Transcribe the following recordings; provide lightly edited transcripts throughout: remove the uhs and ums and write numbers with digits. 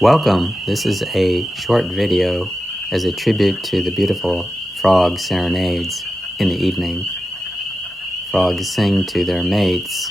Welcome! This is a short video as a tribute to the beautiful frog serenades in the evening. Frogs sing to their mates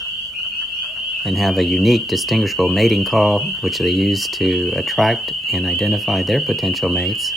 and have a unique, distinguishable mating call which they use to attract and identify their potential mates.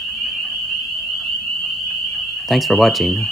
Thanks for watching.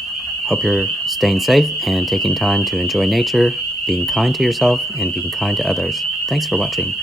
Hope you're staying safe and taking time to enjoy nature, being kind to yourself, and being kind to others. Thanks for watching.